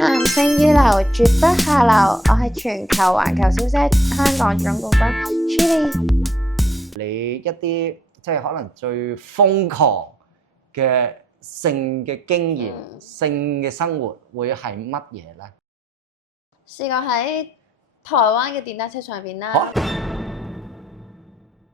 談性語流絕不下流，我係全球環球小姐香港總冠軍 Chilli。你一啲即係可能最瘋狂嘅性嘅經驗、性嘅生活會係乜嘢咧？試過喺台灣嘅電單車上邊啦，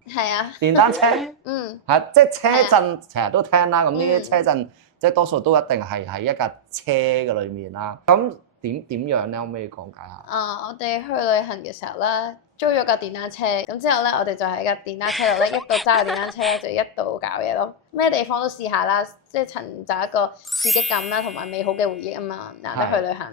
係啊，電單車，係即係車震，成日都聽啦。咁呢啲車震即係多數都一定係喺一架車嘅裏面啦。咁點樣咧？可唔可以講解下？我哋去旅行嘅時候咧，租咗架電單車，咁之後咧，我哋就喺架電單車度咧，一度揸架電單車就一度搞嘢咯。咩地方都試下啦，即係尋找一個刺激感啦，同埋美好嘅回憶啊嘛，難得去旅行。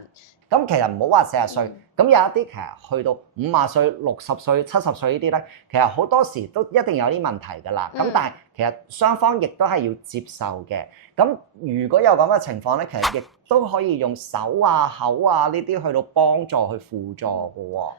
咁其實唔好話40歲，咁有一啲其實去到50歲、60歲、70歲呢啲咧，其實好多時都一定有啲問題㗎啦。咁但係其實雙方亦都係要接受嘅。咁如果有咁嘅情況咧，其實亦都可以用手啊、口啊呢啲去到幫助去輔助嘅喎。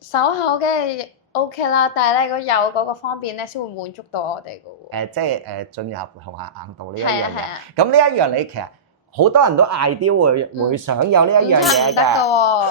手口嘅 OK 啦，但係咧，如果有嗰個方便咧，先會滿足到我哋嘅喎。即係進入同下硬度呢一樣嘢。咁呢一樣你其實好多人都 ideal 會想有呢一樣嘢嘅。唔得㗎喎，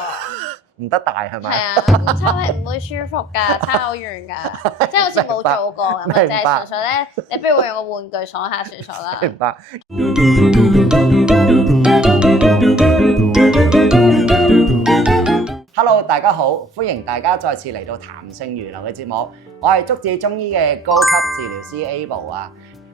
唔得大係咪？係啊，抽係唔會舒服㗎，差好遠㗎，即係好似冇做過咁啊，就係純粹咧，你不如會用個玩具爽下算數啦。明白。Hello， 大家好，歡迎大家再次嚟到談性如流嘅節目，我係竹子中醫嘅高級治療師 Abel 啊，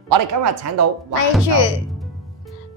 我哋今日請到，咪住，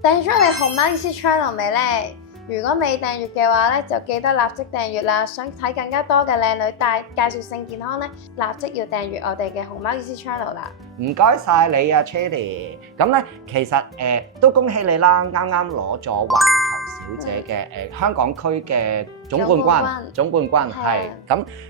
訂咗我哋熊貓醫師 channel 未咧？如果未訂閱嘅話咧，就記得立即訂閱啦！想睇更加多嘅靚女介紹性健康咧，立即要訂閱我哋嘅熊貓醫師 channel 啦！唔該晒你啊 Chilli， 咁咧其實都恭喜你啦，啱啱攞咗環球小姐嘅香港區嘅總冠軍係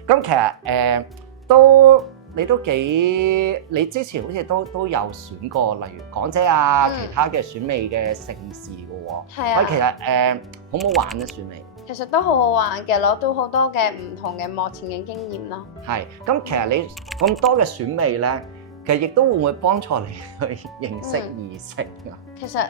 咁其實都你都幾你之前好似都有選過，例如港姐啊，其他嘅選美嘅盛事嘅喎。係啊。其實好唔好玩咧選美？其實都好好玩嘅，攞到好多嘅唔同嘅幕前嘅經驗咯。係。咁其實你咁多嘅選美咧，其實亦都會唔會幫助你去認識異性啊？其實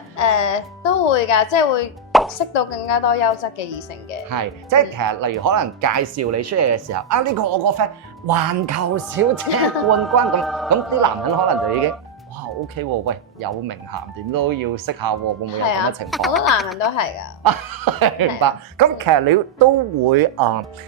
都會㗎，即係會識到更加多優質嘅異性嘅。係，即係其實例如可能介紹你出嚟嘅時候，啊呢個我個 friend 環球小姐冠軍咁啲男人可能就已經哇 OK 喎，喂有名銜點都要識下喎，會唔會有咁嘅情況？好多男人都係㗎。明白。咁其實你都會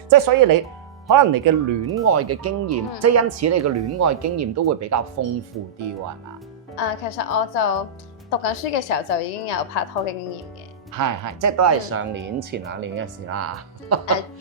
即係所以你可能你嘅戀愛嘅經驗，即係因此你嘅戀愛經驗都會比較豐富啲喎，係嘛？其實我就讀緊書嘅時候就已經有拍拖嘅經驗嘅。係，即係都係上年前2年嘅事啦。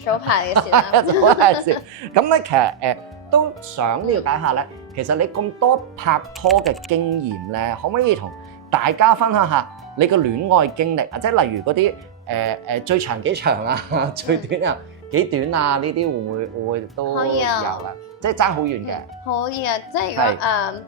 早排嘅事啦。早排嘅事。咁咧其實都想了解下咧，其實你咁多拍拖嘅經驗咧，可唔可以同大家分享下你嘅戀愛經歷啊？即係例如嗰啲最長幾長啊，最短啊幾短啊？呢啲會唔會都有啊？即係爭好遠嘅。可以啊，即係如果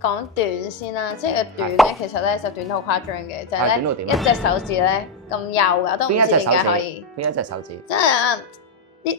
講短先啦，即係個短咧，其實咧就短到好誇張嘅，就係咧一隻手指咧咁幼㗎，都唔知點解可以。邊一隻手指？即係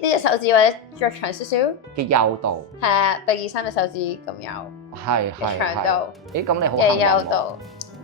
呢隻手指或者再長少少嘅幼度。係啊，第2、3隻手指咁幼。係長度。咦，咁你好嘅幼度。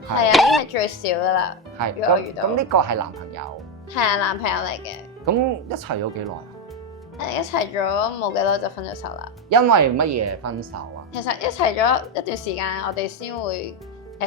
係啊，已經係最少㗎啦。係。如果我遇到。咁呢個係男朋友。係啊，男朋友嚟嘅。咁一齊咗幾耐啊？一齊咗冇幾耐就分咗手啦。因為乜嘢分手啊？其實一齊咗一段時間，我哋先會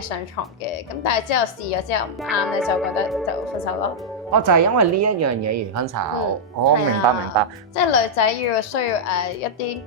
上床嘅。咁但係之後試咗之後唔啱咧，就覺得就分手咯。就係因為呢一樣嘢而分手。明白。即係女仔要需要一啲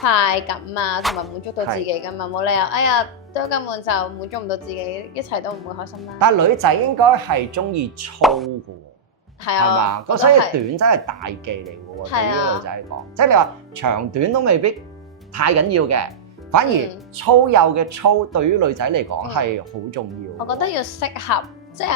快感啊，同埋滿足到自己㗎嘛，冇理由哎呀都根本就滿足唔到自己，一齊都唔會開心啦。但係女仔應該係中意粗㗎喎。係嘛？咁所以短真係大忌嚟嘅喎，對於女仔嚟講，即係你話長短都未必太緊要嘅，反而粗幼嘅粗對於女仔嚟講係好重要。我覺得要適合，即係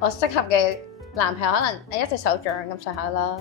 我適合嘅男朋友可能你一隻手掌咁上下啦。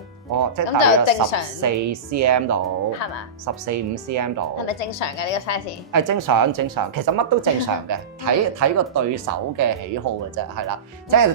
即係大約正常14cm 度，係嘛？14-15cm 度。係咪正常嘅呢個 size？係正常，其實乜都正常嘅，睇個對手嘅喜好嘅啫，係啦，即係。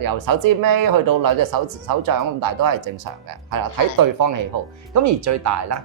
由手指尾去到2隻手掌咁大都係正常嘅，係啦，睇對方喜好。咁而最大咧？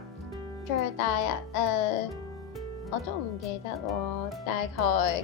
最大啊，我都唔記得喎，大概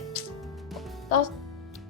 多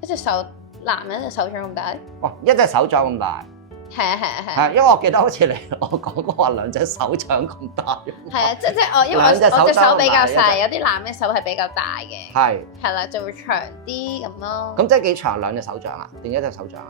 一隻手男人嘅手掌咁大。哇！一隻手掌咁大。係啊係啊係。係，因為我記得好似我講過話2隻手掌咁大。係啊，即我因為我隻手比較細，有啲男嘅手係比較大嘅。係。係啦，就會長啲咁咯。咁即係幾長2隻手掌啊？定1隻手掌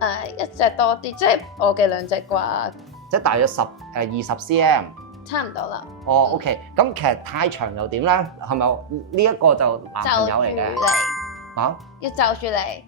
啊？一隻多啲，即係我嘅2隻啩。即係大約20 cm。差唔多啦。哦，OK，咁其實太長又點咧？係咪呢一個就男朋友嚟嘅？啊？要就住你。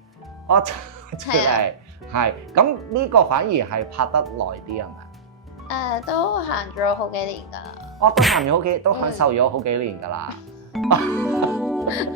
我就住你。係，咁呢個反而係拍得耐啲係咪？都行咗好幾年㗎啦。都行咗都享受咗好幾年㗎啦。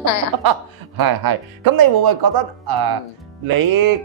係啊。係，咁你會唔會覺得你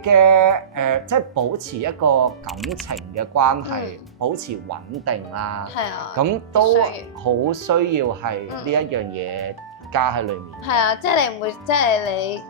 嘅即係保持一個感情嘅關係，保持穩定啦。係啊。咁都好需要係呢一樣嘢加喺裡面。係啊，即係你唔會即係你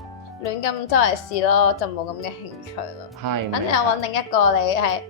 亂咁周圍試咯，就冇咁嘅興趣咯。係。反正我揾另一個你係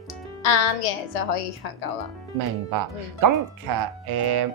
啱嘅就可以長久啦。明白。咁其實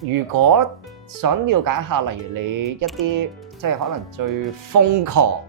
如果想了解下，例如你一啲即係可能最瘋狂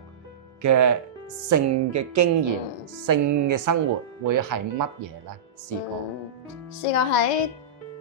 嘅性嘅經驗、性嘅生活會係乜嘢咧？試過喺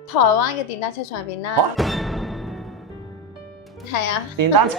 台灣嘅電單車上邊啦。係啊。電單車。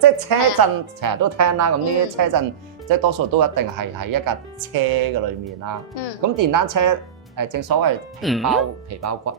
即係車震，成日都聽啦。咁呢啲車震，即係多數都一定係喺一架車嘅裏面啦。咁電單車正所謂皮包骨、皮包鐵。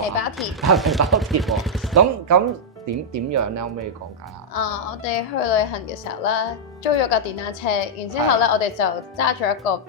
皮包鐵喎。咁點樣咧？可唔可以講解下？我哋去旅行嘅時候咧，租咗架電單車，然之後咧，我哋就揸咗一個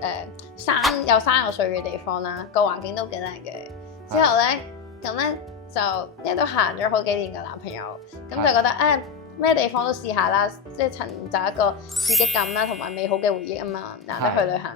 有山有水嘅地方啦，個環境都幾靚嘅。之後咧，咁咧就因為都行咗好幾年嘅男朋友，咁就覺得咩地方都試下啦，即係尋找一個刺激感啦，同埋美好嘅回憶啊嘛，難得去旅行。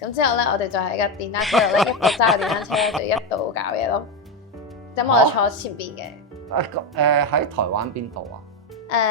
咁之後咧，我哋就喺架電單車度咧，一度揸架電單車就一度搞嘢咯。咁我就坐前邊嘅。喺台灣邊度啊？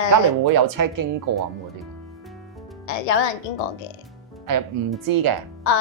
隔離會唔會有車經過咁嗰啲？有人經過嘅。唔知嘅。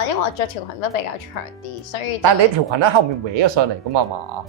因為我着條裙都比較長啲，所以。但係你條裙喺後面搲咗上嚟㗎嘛？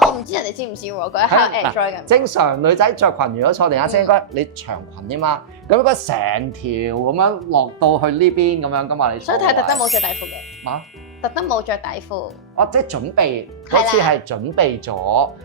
我唔知人哋知唔知喎，佢喺度 enjoy 緊。正常女仔着裙如果坐電單車，應該你長裙啫嘛，咁應該成條咁樣落到去呢邊咁樣㗎嘛？你所以睇特登冇着底褲嘅。特登冇着底褲。即係準備嗰次係準備咗。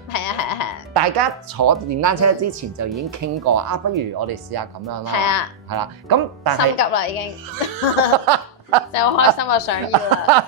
係啊。大家坐電單車之前就已經傾過不如我哋試下咁樣啦。係啊。係啦，咁但係心急啦已經，就好開心啊想要啦，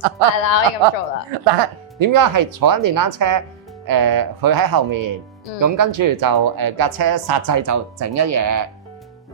係啦可以咁做啦。但係點樣係坐緊電單車？佢喺後面，咁跟住就架車剎掣就整一嘢，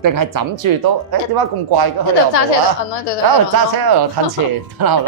定係枕住都點解咁貴嘅？佢又揸車喺度揸車喺度褪前褪後。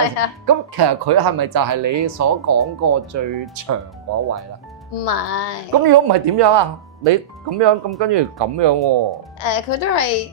咁其實佢係咪就係你所講過最長嗰位啦？唔係。咁如果唔係點樣啊？你咁樣咁跟住咁樣喎？佢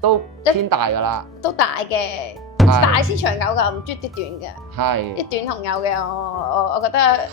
都偏大㗎啦。都大嘅。大先長久㗎，唔中意啲短嘅。係。啲短同有嘅，我覺得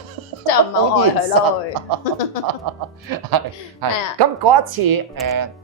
即係唔係好愛佢咯。係啊。咁嗰一次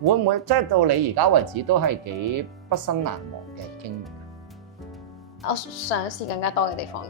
會唔會即係到你而家為止都係幾畢生難忘嘅經驗？我想試更加多嘅地方嘅。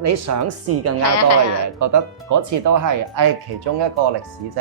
你想試更加多嘅嘢，覺得嗰次都係其中一個歷史啫。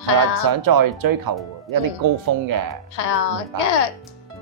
係啦，想再追求一啲高峰嘅。係啊，因為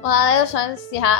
你都想試下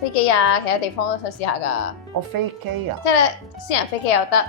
飛機啊，其他地方都想試下㗎。飛機啊？即係私人飛機又得，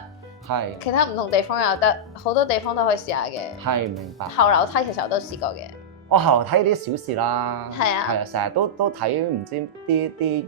係其他唔同地方又得，好多地方都可以試下嘅。係，明白。後樓梯其實我都試過嘅。後樓梯啲小事啦。係啊，成日都睇唔知啲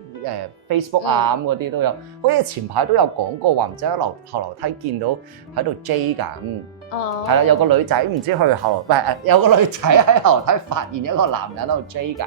Facebook 啊咁嗰啲都有，好似前排都有講過話，唔知喺後樓梯見到喺度 J 緊。係啦，有個女仔唔知去後樓，有個女仔喺後樓梯發現一個男人喺度追緊，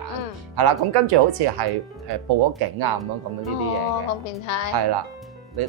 係啦，咁跟住好似係報咗警啊咁樣呢啲嘢嘅，好變態。係啦，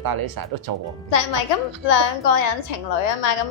但係你成日都做喎。就係咪咁兩個人情侶啊嘛，咁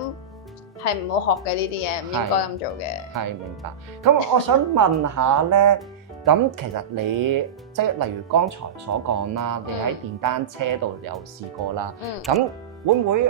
係唔好學嘅呢啲嘢，唔應該咁做嘅。係，明白。咁我想問下咧，咁其實你即係例如剛才所講啦，你喺電單車度有試過啦，咁。會唔會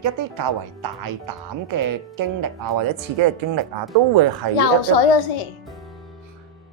一啲較為大膽嘅經歷啊，或者刺激嘅經歷啊，都會係游水嗰時？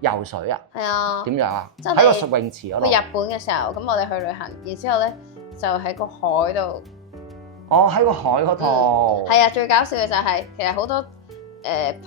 游水啊？係啊。點樣啊？喺個泳池嗰度。去日本嘅時候，咁我哋去旅行，然之後咧就喺個海度。喺個海嗰度。係啊，最搞笑嘅就係其實好多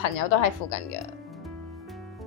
朋友都喺附近嘅。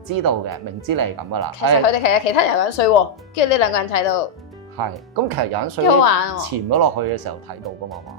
知道嘅，明知你係咁噶啦。其實佢哋其實其他人有樣衰喎，跟住呢兩個人睇到。係，咁其實有樣衰，幾好玩喎！潛咗落去嘅時候睇到噶嘛嘛。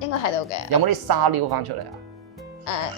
應該睇到嘅。有冇啲沙撩翻出嚟啊？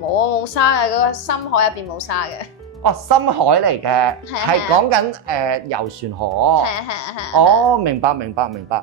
冇沙嘅，嗰個深海入邊冇沙嘅。哦，深海嚟嘅，係講緊遊船河。係啊。哦，明白。嗱，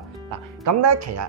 咁咧其實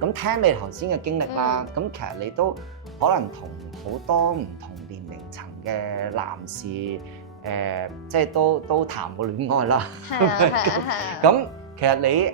咁聽你頭先嘅經歷啦，咁其實你都可能同好多唔同年齡層嘅男士即係都談過戀愛啦。係啊。咁其實你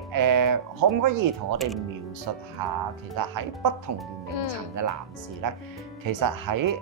可唔可以同我哋描述下，其實喺不同年齡層嘅男士咧，其實喺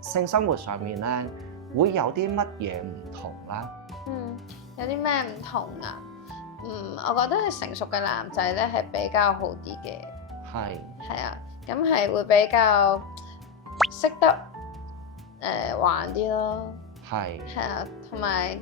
性生活上面咧，會有啲乜嘢唔同啦？有啲咩唔同啊？我覺得係成熟嘅男仔咧係比較好啲嘅。係啊，咁係會比較識得玩啲咯。係啊，同埋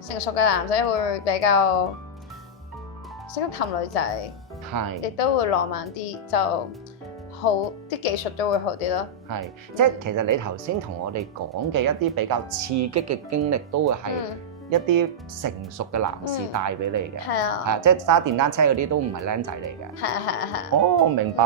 成熟嘅男仔會比較識得氹女仔，亦都會浪漫啲，就好啲技術都會好啲咯。即係其實你頭先同我哋講嘅一啲比較刺激嘅經歷，都會係一啲成熟嘅男士帶俾你嘅。係啊，即係揸電單車嗰啲都唔係僆仔嚟嘅。係。哦，明白。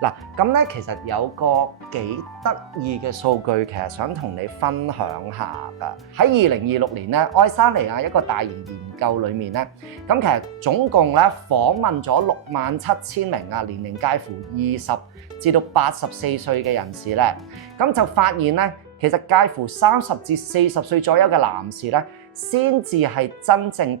嗱，咁咧其實有個幾得意嘅數據，其實想同你分享下㗎。喺2026年咧，愛沙尼亞一個大型研究裏面咧，咁其實總共咧訪問咗67000名啊，年齡介乎20至到84歲嘅人士咧，咁就發現咧，其實介乎30至40歲左右嘅男士咧，先至係真正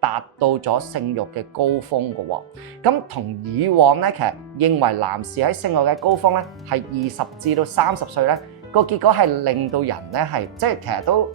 達到咗性慾嘅高峰嘅喎。咁同以往咧，其實認為男士喺性慾嘅高峰咧係20至到30歲咧，個結果係令到人咧係即係其實都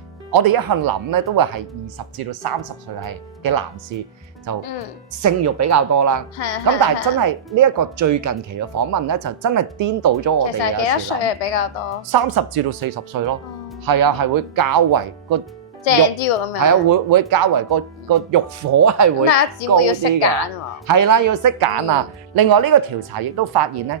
我哋一向諗咧都會係20至到30歲嘅男士就性慾比較多啦。咁但係真係呢一個最近期嘅訪問咧，就真係顛倒咗我哋。其實幾多歲係比較多？30至到40歲咯。係啊，係會較為個正啲喎咁樣。係啊，會較為個慾火係會大家只會要識揀啊。係啦，要識揀啊。另外呢個調查亦都發現咧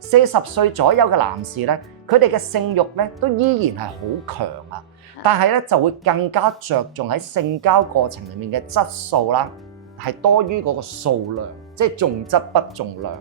，40歲左右嘅男士咧，佢哋嘅性慾咧都依然係好強啊。但係咧就會更加着重喺性交過程裡面嘅質素啦，係多於嗰個數量，即係重質不重量。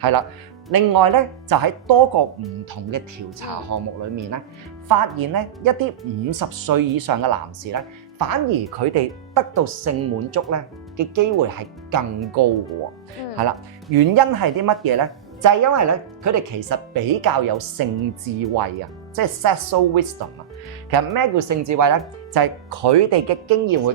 係啦。另外咧，就喺多個唔同嘅調查項目裏面咧，發現咧一啲50歲以上嘅男士咧，反而佢哋得到性滿足咧嘅機會係更高嘅喎。係啦，原因係啲乜嘢咧？就係因為咧，佢哋其實比較有性智慧啊，即係 sexual wisdom 啊。其實咩叫性智慧咧？就係佢哋嘅經驗會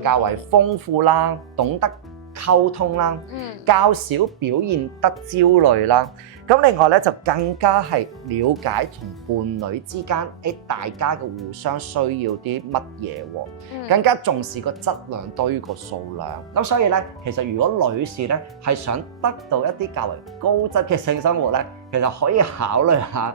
較為豐富啦，懂得溝通啦，較少表現得焦慮啦。咁另外咧就更加係了解同伴侶之間大家嘅互相需要啲乜嘢喎，更加重視個質量多於個數量。咁所以咧，其實如果女士咧係想得到一啲較為高質嘅性生活咧，其實可以考慮下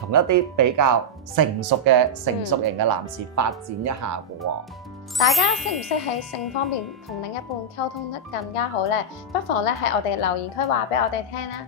同一啲比較成熟型嘅男士發展一下嘅喎。大家識唔識喺性方面同另一半溝通得更加好咧？不妨咧喺我哋留言區話俾我哋聽啦。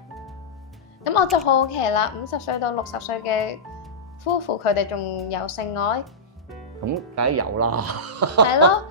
咁我就好奇啦，50歲到60歲嘅夫婦，佢哋仲有性愛？咁梗係有啦。係咯，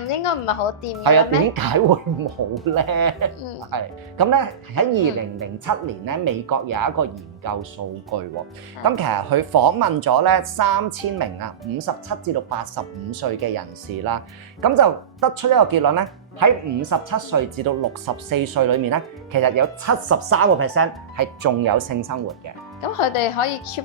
唔應該唔係好掂嘅咩？係啊，點解會冇咧？係咁咧，喺2007年咧，美國有一個研究數據喎。咁其實佢訪問咗咧3000名啊57至到85歲嘅人士啦，咁就得出一個結論咧，喺57歲至到64歲裏面咧，其實有73% 係仲有性生活嘅。咁佢哋可以 keep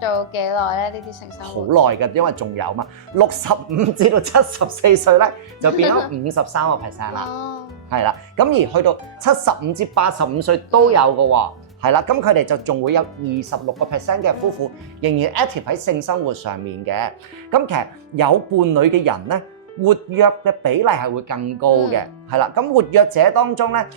到幾耐咧？呢啲性生活好耐㗎，因為仲有嘛。65至到74歲咧，就變咗53% 啦。哦，係啦。咁而去到75至85歲都有㗎喎。係啦，咁佢哋就仲會有26% 嘅夫婦仍然 active 喺性生活上面嘅。咁其實有伴侶嘅人咧，活躍嘅比例係會更高嘅。係啦，咁活躍者當中咧，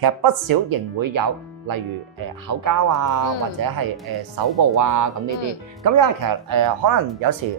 其實不少仍會有。例如口交啊，或者係手部啊咁呢啲，咁因為其實可能有時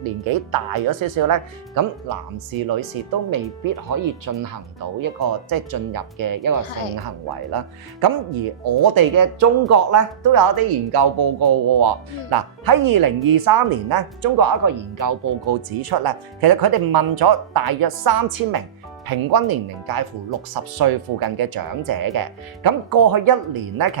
年紀大咗少少咧，咁男士女士都未必可以進行到一個即係進入嘅一個性行為啦。咁而我哋嘅中國咧都有一啲研究報告嘅喎。嗱，喺2023年咧，中國一個研究報告指出咧，其實佢哋問咗大約3000名平均年齡介乎60歲附近嘅長者嘅，咁過去1年咧，其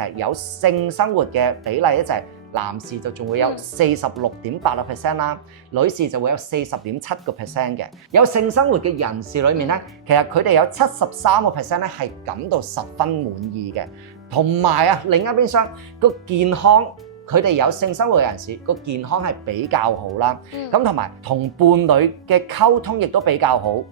實有性生活嘅比例咧就係男士就仲會有46.8% 啦，女士就會有40.7% 嘅。有性生活嘅人士裏面咧，其實佢哋有73% 咧係感到十分滿意嘅，同埋啊另一邊廂個健康。佢哋有性生活嘅人士個健康係比較好啦，咁同埋同伴侶嘅溝通亦都比較好，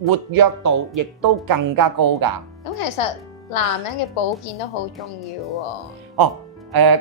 活躍度亦都更加高㗎。咁其實男人嘅保健都好重要喎。哦，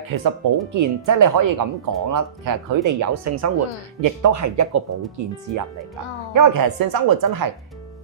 其實保健即係你可以咁講啦，其實佢哋有性生活，亦都係一個保健之一嚟㗎。因為其實性生活真係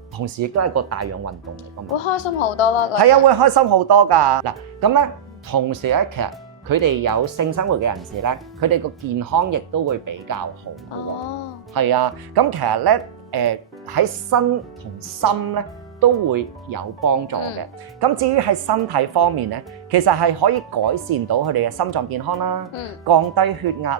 同時亦都係個帶氧運動嚟㗎嘛。會開心好多咯。係啊，會開心好多㗎。嗱，咁咧同時咧，其實佢哋有性生活嘅人士咧，佢哋個健康亦都會比較好嘅喎。係啊，咁其實咧，喺身同心咧都會有幫助嘅。咁至於喺身體方面咧，其實係可以改善到佢哋嘅心臟健康啦，降低血壓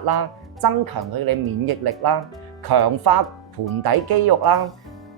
啦，增強佢哋免疫力啦，強化盆底肌肉啦，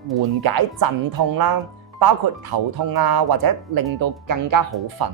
緩解陣痛啦，包括頭痛啊，或者令到更加好瞓。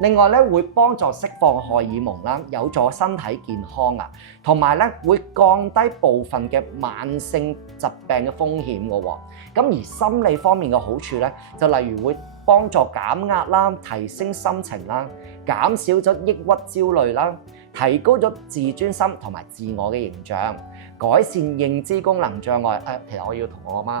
另外咧會幫助釋放荷爾蒙啦，有助身體健康啊，同埋咧會降低部分嘅慢性疾病嘅風險嘅喎。咁而心理方面嘅好處咧，就例如會幫助減壓啦，提升心情啦，減少咗抑鬱焦慮啦，提高咗自尊心同埋自我嘅形象，改善認知功能障礙。其實我要同我媽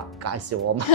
介紹我媽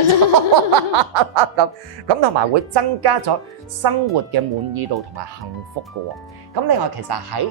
咁同埋會增加咗生活嘅滿意度同埋幸福嘅喎。咁另外其實喺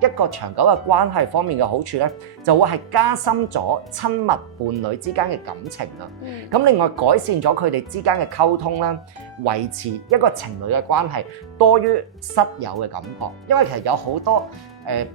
一個長久嘅關係方面嘅好處咧，就會係加深咗親密伴侶之間嘅感情啊。咁另外改善咗佢哋之間嘅溝通啦，維持一個情侶嘅關係多於室友嘅感覺。因為其實有好多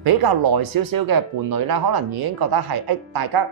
比較耐少少嘅伴侶咧，可能已經覺得係大家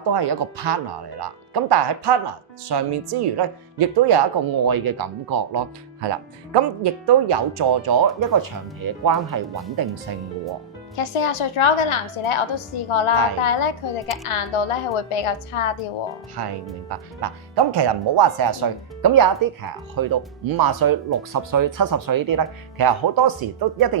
都係一個 partner 嚟啦。咁但係喺 partner 上面之餘咧，亦都有一個愛嘅感覺咯，係啦。咁亦都有助咗一個長期嘅關係穩定性嘅喎。其實40歲左右嘅男士咧，我都試過啦，但係咧佢哋嘅硬度咧係會比較差啲喎。係，明白。嗱，咁其實唔好話40歲，咁有一啲其實去到50歲、60歲、70歲呢啲咧，其實好多時都一定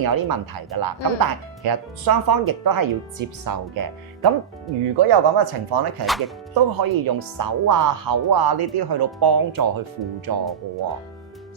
有啲問題㗎啦。咁但係其實雙方亦都係要接受嘅。咁如果有咁嘅情況咧，其實亦都可以用手啊、口啊呢啲去到幫助去輔助嘅喎。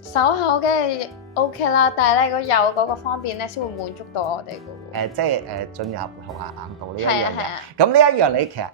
手口嘅 OK 啦，但係咧如果有嗰個方面咧，先會滿足到我哋嘅喎。即係進入同下硬度呢一樣嘢。咁呢一樣你其實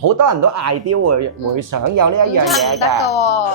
好多人都 ideal 會想有呢一樣嘢㗎。唔得㗎喎，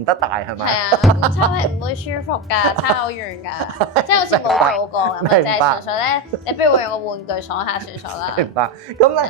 唔得大係咪？係啊，抽係唔會舒服㗎，差好遠㗎，即係好似冇做過咁啊，就係純粹咧，你不如會用個玩具爽下算數啦。明白。咁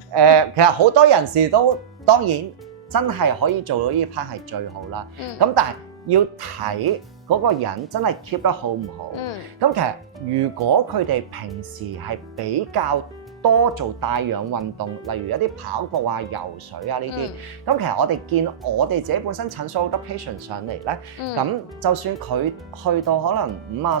咧其實好多人士都當然真係可以做到呢 part 係最好啦。咁但係要睇嗰個人真係 keep 得好唔好。咁其實如果佢哋平時係比較多做帶氧運動，例如一啲跑步啊、游水啊呢啲，咁其實我哋見我哋自己本身診所好多 patient 上嚟咧，咁就算佢去到可能50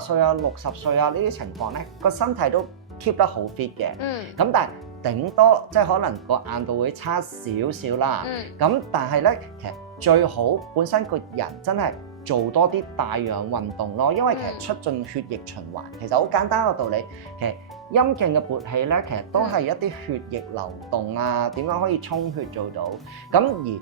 歲啊、60歲啊呢啲情況咧，個身體都 keep 得好 fit 嘅。咁但係頂多即係可能個硬度會差少少啦。咁但係咧，其實最好本身個人真係做多啲帶氧運動咯，因為其實促進血液循環，其實好簡單個道理。其實陰莖嘅勃起咧，其實都係一啲血液流動啊，點樣可以充血做到。咁而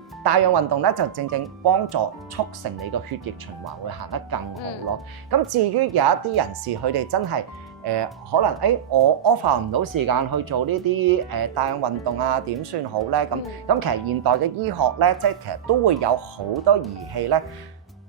帶氧運動咧，就正正幫助促成你個血液循環會行得更好咯。咁至於有一啲人士，佢哋真係可能我 offer 唔到時間去做呢啲帶氧運動啊，點算好咧？咁其實現代嘅醫學咧，即係其實都會有好多儀器咧，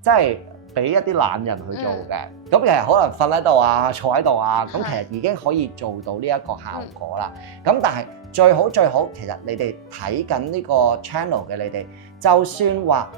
即係俾一啲懶人去做嘅。咁其實可能瞓喺度啊，坐喺度啊，咁其實已經可以做到呢一個效果啦。咁但係最好，其實你哋睇緊呢個 channel 嘅你哋，就算話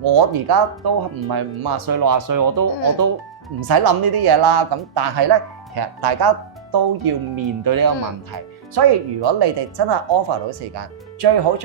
我而家都唔係50歲、60歲，我都唔使諗呢啲嘢啦。咁但係咧，其實大家都要面對呢個問題。所以如果你哋真係 offer 到時間，最好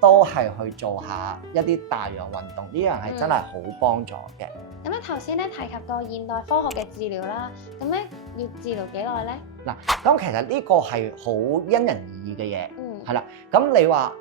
都係去做下一啲帶氧運動，呢樣係真係好幫助嘅。咁咧頭先咧提及過現代科學嘅治療啦，咁咧要治療幾耐咧？嗱，咁其實呢個係好因人而異嘅嘢，係啦。咁你話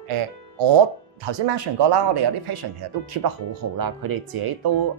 我頭先 mention 過啦，我哋有啲 patient 其實都 keep 得好好啦，佢哋自己都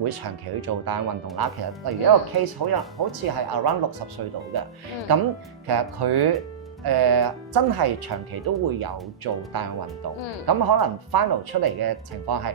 會長期去做帶氧運動啦。其實例如一個 case 好似係 around 60歲度嘅，咁其實佢真係長期都會有做帶氧運動，咁可能 final 出嚟嘅情況係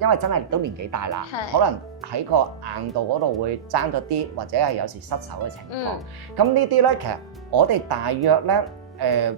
因為真係都年紀大啦，可能喺個硬度嗰度會爭咗啲，或者係有時失手嘅情況。咁呢啲咧，其實我哋大約咧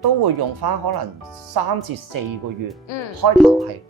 都會用翻可能3至4個月，開頭係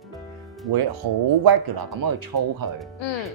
會好 regular 咁去操佢，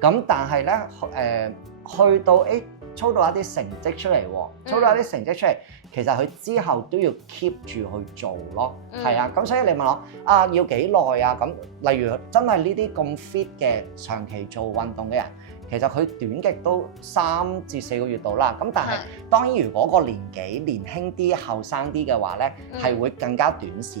咁但係咧去到操到一啲成績出嚟喎，操到一啲成績出嚟，其實佢之後都要 keep 住去做咯，係啊，咁所以你問我要幾耐啊？咁例如真係呢啲咁 fit 嘅長期做運動嘅人，其實佢短極都3至4個月到啦。咁但係當然如果個年紀年輕啲、後生啲嘅話咧，係會更加短時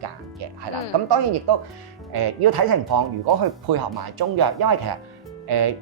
間嘅，係啦。咁當然亦都要睇情況，如果佢配合埋中藥，因為其實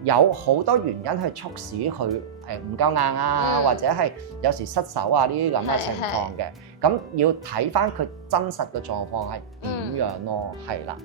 有好多原因去促使佢唔夠硬啊，或者係有時失手啊呢啲咁嘅情況嘅，咁要睇翻佢真實嘅狀況係點樣咯，係啦。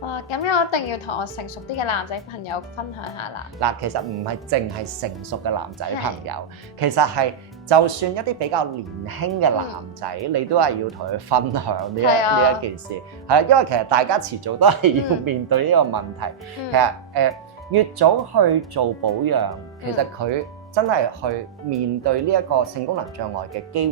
哇！咁我一定要同我成熟啲嘅男仔朋友分享下啦。嗱，其實唔係淨係成熟嘅男仔朋友，其實係就算一啲比較年輕嘅男仔，你都係要同佢分享呢一件事，係啊，因為其實大家遲早都係要面對呢個問題。其實越早去做保養，其實佢真係去面對呢一個性功能障礙嘅機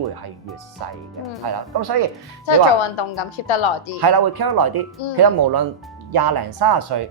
會係越細嘅，係啦。咁所以即係做運動咁 keep 得耐啲，係啦，會 keep 得耐啲。其實無論20零30歲，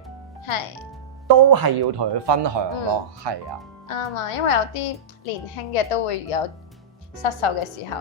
都係要同佢分享咯，係啊。啱啊，因為有啲年輕嘅都會有失手嘅時候。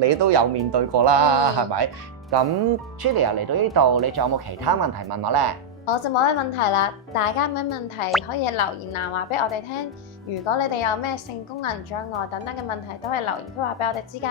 你都有面對過啦，係咪？咁 Julia 嚟到呢度，你仲有冇其他問題問我咧？我就冇咩問題啦，大家有咩問題可以留言欄話俾我哋聽。如果你哋有咩性功能障礙等等嘅問題，都係留言區話俾我哋知㗎。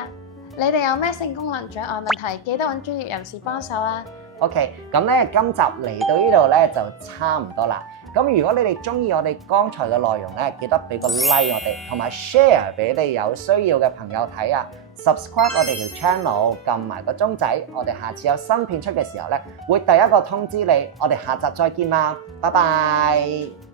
你哋有咩性功能障礙問題，記得揾專業人士幫手啊。OK， 咁咧今集嚟到呢度咧就差唔多啦。咁如果你哋中意我哋剛才嘅內容咧，記得俾個 like 我哋，同埋 share 俾你有需要嘅朋友睇啊。subscribe 我哋條 channel， 撳埋個鐘仔，我哋下次有新片出嘅時候咧，會第一個通知你。我哋下集再見啦，拜拜。